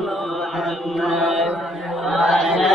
محمد وعلى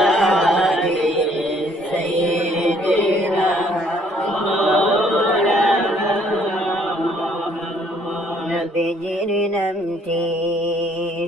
آل سيدنا নবীজির নামটি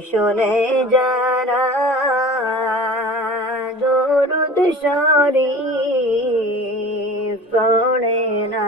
শুনে যারা দরুদ শরীফ পড়ে না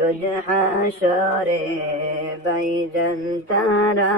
রোজ হাশরে বাইজান তারা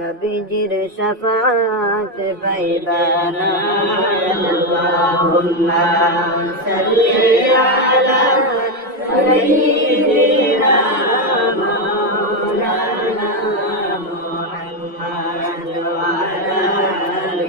নবীজির শাফাত পাইবানা আল্লাহুম্মা সাল্লি আলা سيدنا مولانا محمد وعلى آل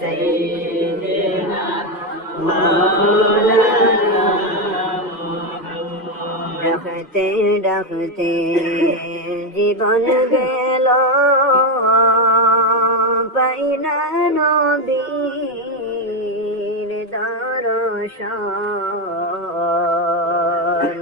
سيدنا مولانا ডাকতে ডাকতে জীবন গেল পাইনা নবীর দর্শন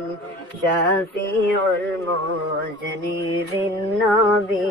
শাফিউল মুজনিবিন নবী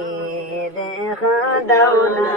দেখা দাও না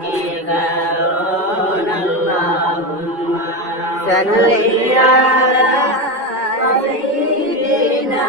কি কারণ আল্লাহুম্মা সাল্লি আলা সাইয়্যিদিনা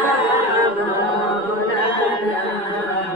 মাওলানা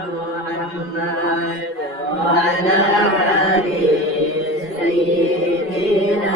মুহাম্মদ ওয়া আলা আলি সাইয়্যিদিনা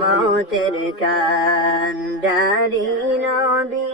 মতের কান্ডারি নবী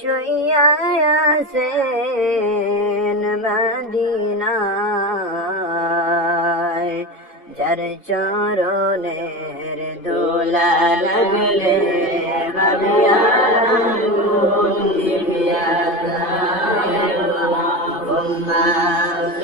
শুইয়া আছেন মদিনায় যার চরণের দোলা লাগলে ভাবিয়া আল্লাহুম্মা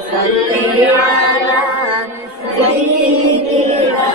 সাল্লি আলা সাইয়্যিদিনা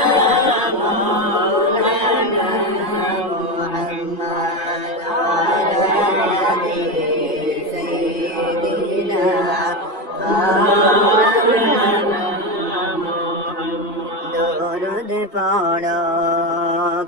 দরুদ পড়ো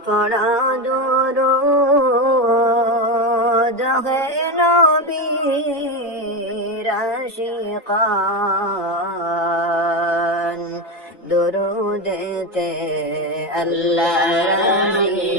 পড়ো দরুদ হে নবীর আশিকান দরুদেতে আল্লাহ রাজি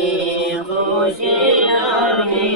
খুশি নবী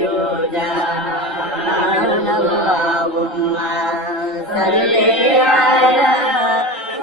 দুজাহান আল্লাহুম্মা সাল্লি আলা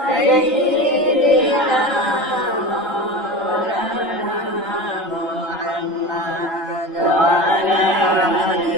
সাইয়্যিদিনা মাওলানা মুহাম্মদ ওয়া আলা আলি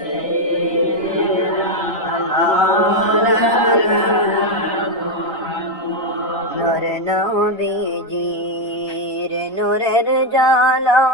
সাইয়্যিদিনা মাওলানা নূর নবীজির নূরের ঝলক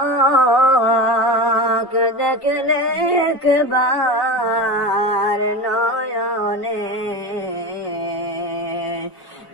দেখলে একবার নয়নে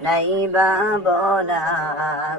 নাইবা বলা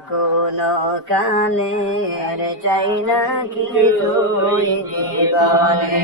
কোনো কালের চাই না কিছুই জীবনে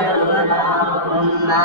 আল্লাহুম্মা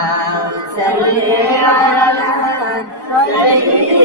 সাল্লি আলা সাইয়্যিদিনা